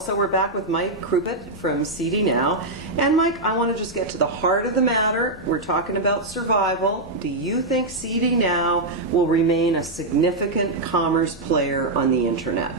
So we're back with Mike Krupit from CD Now. And Mike, I want to just get to the heart of the matter. We're talking about survival. Do you think CD Now will remain a significant commerce player on the internet?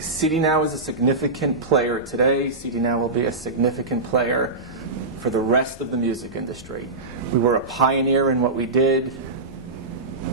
CD Now is a significant player today. CD Now will be a significant player for the rest of the music industry. We were a pioneer in what we did.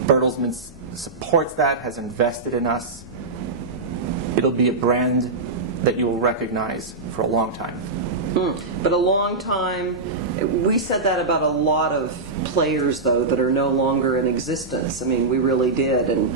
Bertelsmann supports that, has invested in us. It'll be a brand that you will recognize for a long time. But a long time, we said that about a lot of players, though, that are no longer in existence. I mean, we really did. And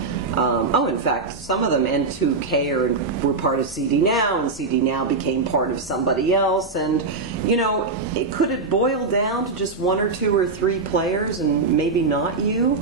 in fact, some of them, N2K, were part of CD Now, and CD Now became part of somebody else. And, you know, could it boil down to just one or two or three players and maybe not you?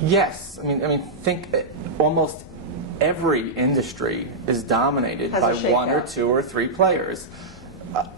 Yes. I mean, think almost every industry is dominated by one or two or three players.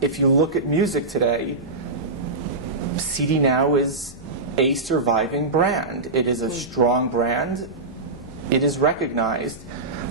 If you look at music today, CD Now is a surviving brand. It is a strong brand. It is recognized.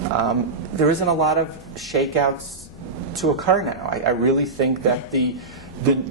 There isn't a lot of shakeouts to occur now. I really think that the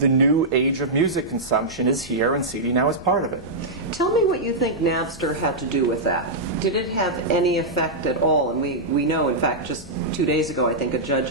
new age of music consumption is here, and CD Now is part of it. Tell me what you think Napster had to do with that. Did it have any effect at all? And we know, in fact, just 2 days ago, I think a judge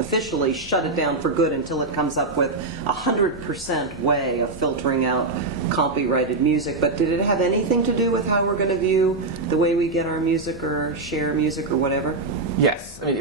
officially shut it down for good until it comes up with a 100% way of filtering out copyrighted music. But did it have anything to do with how we're going to view the way we get our music or share music or whatever? Yes. I mean,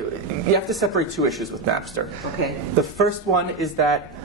you have to separate two issues with Napster. Okay. The first one is that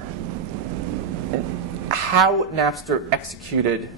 how Napster executed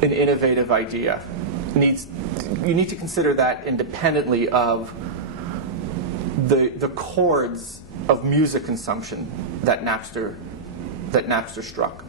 an innovative idea you need to consider that independently of the chords of music consumption that Napster struck.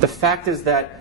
The fact is that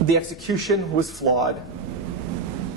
the execution was flawed,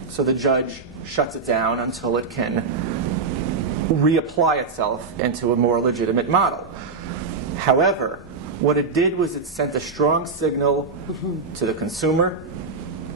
so the judge shuts it down until it can reapply itself into a more legitimate model. However, what it did was it sent a strong signal to the consumer,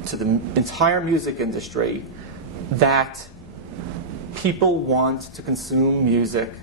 to the entire music industry, that people want to consume music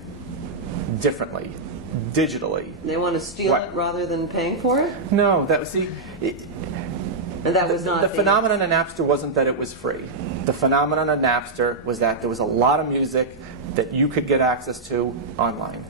differently, digitally. They want to steal it rather than paying for it? No, and that was not the phenomenon of Napster wasn't that it was free. The phenomenon of Napster was that there was a lot of music that you could get access to online.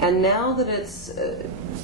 And now that it's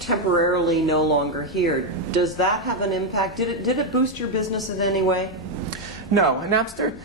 temporarily no longer here, does that have an impact? Did it boost your business in any way? No, Napster.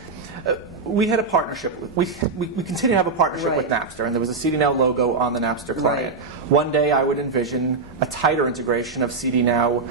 We had a partnership. We continue to have a partnership with Napster, and there was a CD Now logo on the Napster client. One day I would envision a tighter integration of CD Now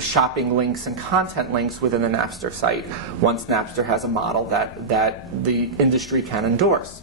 shopping links and content links within the Napster site once Napster has a model that the industry can endorse.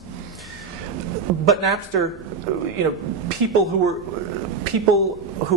But Napster, you know, people who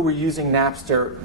were using Napster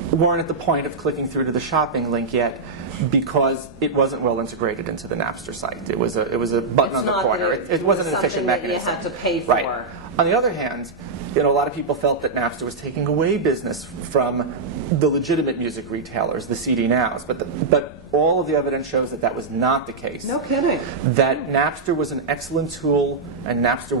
weren't at the point of clicking through to the shopping link yet, because it wasn't well integrated into the Napster site. It was a button on the corner. It wasn't an efficient mechanism. That you had to pay for. Right. On the other hand, you know, a lot of people felt that Napster was taking away business from the legitimate music retailers, the CD Nows. But all of the evidence shows that that was not the case. No kidding. That Napster was an excellent tool, and Napster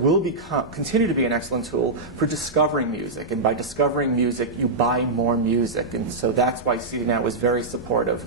will continue to be an excellent tool for discovering music. And by discovering music, you buy more music. And so that's why CD Now was very supportive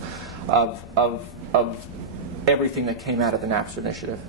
of everything that came out of the Napster initiative.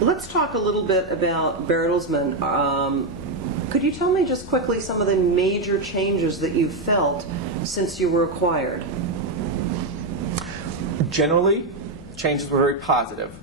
Let's talk a little bit about Bertelsmann. Could you tell me just quickly some of the major changes that you've felt since you were acquired? Generally, changes were very positive.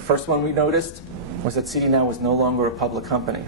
First one we noticed was that CD Now was no longer a public company.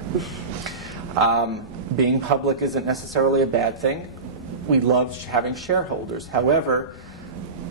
Being public isn't necessarily a bad thing. We loved having shareholders. However,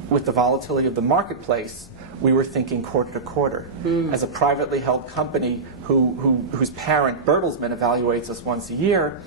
with the volatility of the marketplace, we were thinking quarter to quarter. As a privately held company whose parent, Bertelsmann, evaluates us once a year,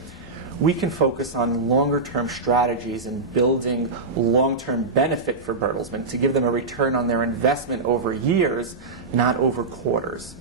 we can focus on longer-term strategies and building long-term benefit for Bertelsmann to give them a return on their investment over years, not over quarters.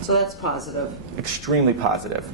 So that's positive. Extremely positive.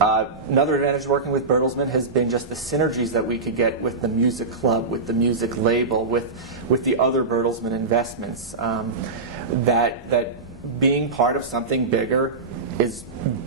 Another advantage of working with Bertelsmann has been just the synergies that we could get with the music club, with the music label, with the other Bertelsmann investments. That being part of something bigger is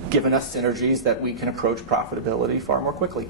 given us synergies that we can approach profitability far more quickly.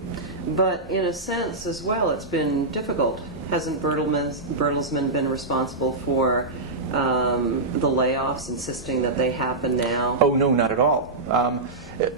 But in a sense as well, it's been difficult. Hasn't Bertelsmann been responsible for the layoffs, insisting that they happen now? Oh, no, not at all.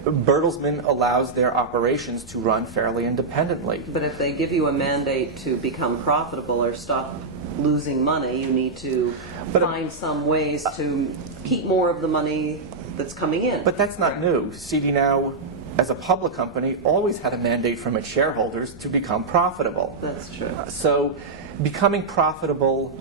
Bertelsmann allows their operations to run fairly independently. But if they give you a mandate to become profitable or stop losing money, you need to find some ways to keep more of the money that's coming in. But that's not new. CD Now, as a public company, always had a mandate from its shareholders to become profitable. That's true. So becoming profitable,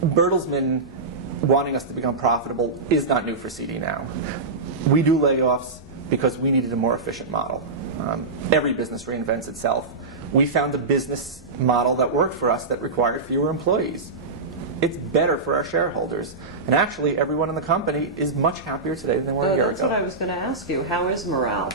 Bertelsmann wanting us to become profitable is not new for CD Now. We do layoffs because we needed a more efficient model. Every business reinvents itself. We found a business model that worked for us that required fewer employees. It's better for our shareholders. And actually, everyone in the company is much happier today than they were a year ago. That's what I was going to ask you. How is morale?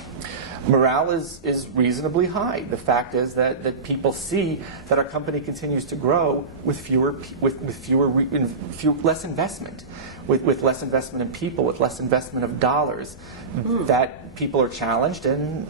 Morale is reasonably high. The fact is that people see that our company continues to grow with less investment, with less investment in people, with less investment of dollars. That people are challenged and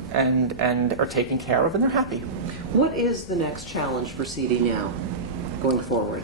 are taken care of, and they're happy. What is the next challenge for CD Now going forward?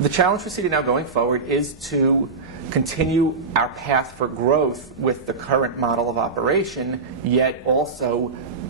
The challenge for CD Now going forward is to continue our path for growth with the current model of operation, yet also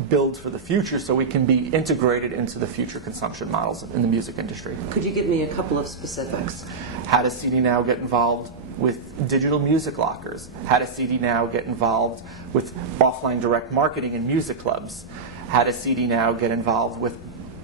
build for the future so we can be integrated into the future consumption models in the music industry. Could you give me a couple of specifics? How does CD Now get involved with digital music lockers? How does CD Now get involved with offline direct marketing and music clubs? How does CD Now get involved with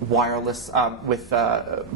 wireless,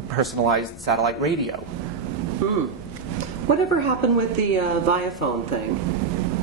personalized satellite radio? Whatever happened with the Viaphone thing?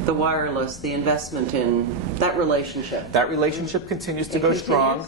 The wireless, the investment in that relationship? That relationship continues to go strong.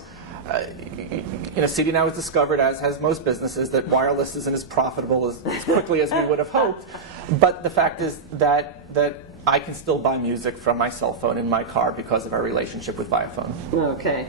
CD Now has discovered, as has most businesses, that wireless isn't as profitable as quickly as we would have hoped. But the fact is that I can still buy music from my cell phone in my car because of our relationship with Viaphone. Okay.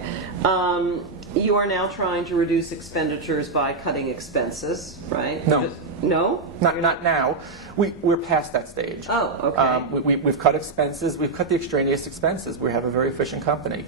You are now trying to reduce expenditures by cutting expenses, right? No. No? Not now. We're past that stage. Oh, okay. We've cut expenses. We've cut the extraneous expenses. We have a very efficient company.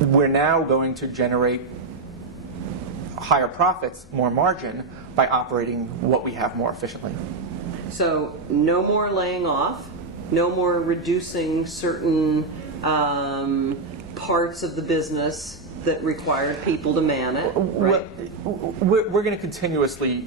We're now going to generate higher profits, more margin, by operating what we have more efficiently. So no more laying off, no more reducing certain parts of the business that required people to man it, right? We're going to continuously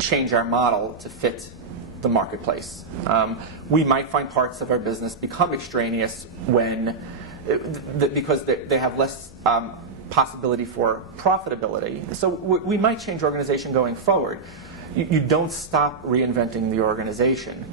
change our model to fit the marketplace. We might find parts of our business become extraneous because they have less possibility for profitability. So we might change organization going forward. You don't stop reinventing the organization.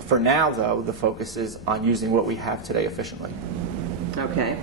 For now, though, the focus is on using what we have today efficiently. Okay.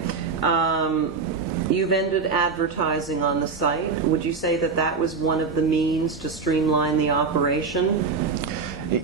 You've ended advertising on the site. Would you say that was one of the means to streamline the operation?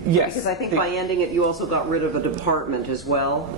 Yes. Because I think by ending it, you also got rid of a department as well.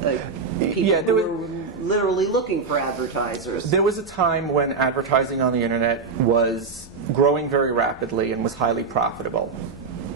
People were literally looking for advertisers. There was a time when advertising on the internet was growing very rapidly and was highly profitable.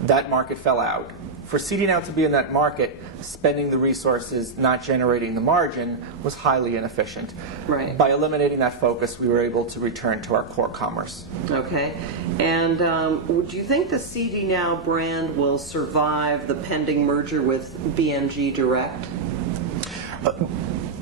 That market fell out. For CD Now to be in that market, spending the resources, not generating the margin, was highly inefficient. Right. By eliminating that focus, we were able to return to our core commerce. Okay. And do you think the CD Now brand will survive the pending merger with BMG Direct?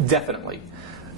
Definitely.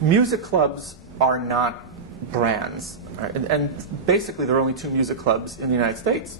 Music clubs are not brands. Right? And basically, there are only two music clubs in the United States,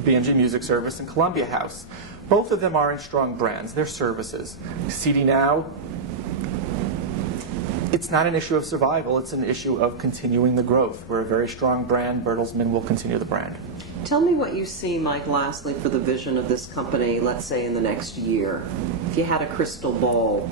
BMG Music Service and Columbia House. Both of them aren't strong brands. They're services. CD Now, it's not an issue of survival. It's an issue of continuing the growth. We're a very strong brand. Bertelsmann will continue the brand. Tell me what you see, Mike, lastly, for the vision of this company, let's say, in the next year. If you had a crystal ball,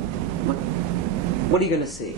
what are you going to see?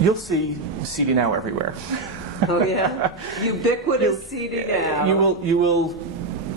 You'll see CD Now everywhere. Oh, yeah? Ubiquitous CD Now. You will,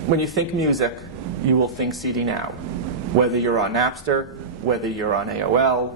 when you think music, you will think CD Now. Whether you're on Napster, whether you're on AOL,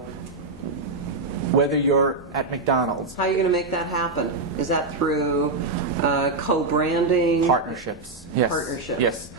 whether you're at McDonald's. How are you going to make that happen? Is that through co-branding? Partnerships. Yes. Partnerships. Yes.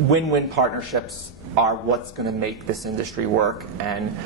Win-win partnerships are what's going to make this industry work. And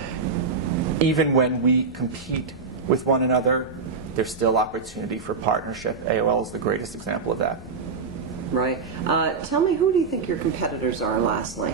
even when we compete with one another, there's still opportunity for partnership. AOL is the greatest example of that. Right. Tell me, who do you think your competitors are, lastly?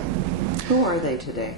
Who are they today?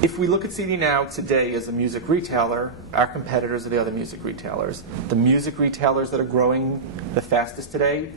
If we look at CD Now today as a music retailer, our competitors are the other music retailers. The music retailers that are growing the fastest today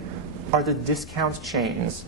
are the discount chains.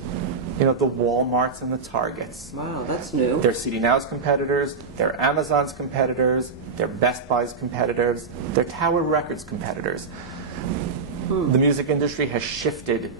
You know, the Walmarts and the Targets. Wow, that's new. They're CD Now's competitors, they're Amazon's competitors, they're Best Buy's competitors, they're Tower Records competitors. The music industry has shifted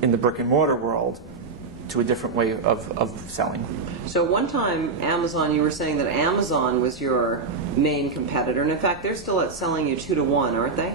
in the brick and mortar world to a different way of selling. So one time, Amazon, you were saying that Amazon was your main competitor, and in fact, they're still at selling you 2-to-1, aren't they?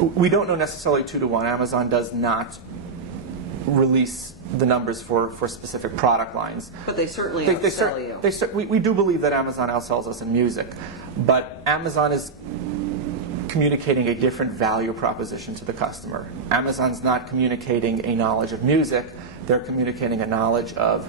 We don't know necessarily 2-to-1. Amazon does not release the numbers for specific product lines. But they certainly outsell you. We do believe that Amazon outsells us in music, but Amazon is communicating a different value proposition to the customer. Amazon's not communicating a knowledge of music, they're communicating a knowledge of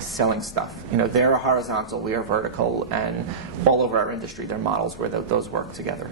selling stuff. You know, they're a horizontal, we are vertical, and all over our industry there are models where those work together.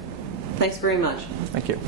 Thanks very much. Thank you.